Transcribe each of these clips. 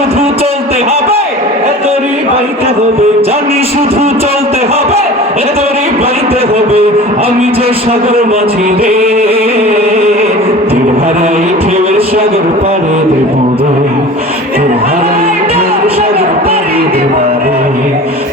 শুধু চলতে হবে, এতরি বাইতে হবে, জানি শুধু চলতে হবে, এতরি বাইতে হবে। আমি যে সাগর মাঝি রে, তীর হারাই ঢেউয়ের সাগর পাড়ে দেব রে, তীর হারাই ঢেউয়ের সাগর পাড়ে দেব রে,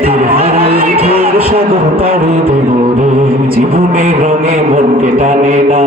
তীর হারাই ঢেউয়ের সাগর পাড়ে দেব রে। জীবনের রঙে মনকে টানে না,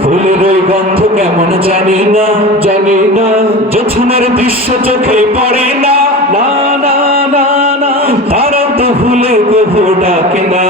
ফুলের ওই গন্ধ কেমন জানি না, জানি না। জোছনার দৃশ্য চোখে পড়ে না, না না না না। তারা তো ভুলে কভু ডাকে না,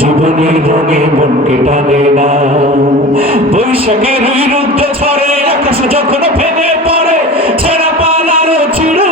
জীবনের রঙে মনকে টানে না। বৈশাখের ওই রুদ্র ঝড়ে আকাশ যখন ভেঙে পড়ে, ছেঁড়া পাল আরো ছিঁড়ে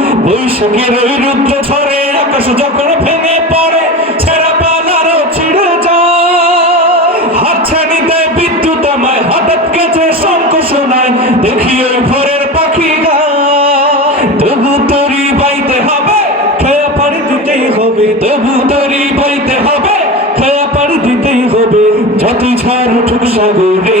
বৈশাখের ওই রুদ্র ঝড়ে আকাশ যখন ভেঙে পড়ে, ছেঁড়া পাল আরো ছিঁড়ে যায়। হাতছানিতে বিদ্যুৎ আমায় হঠাৎ গেছে শঙ্খ শোনায়, দেখি ওই ভোরের পাখি গায়। তবু তরি বাইতে হবে, খেয়া পাড়ি দিতেই হবে, তবু তরি বাইতে হবে, খেয়া পাড়ি দিতেই হবে। যতই ঝড় উঠুক সাগরে,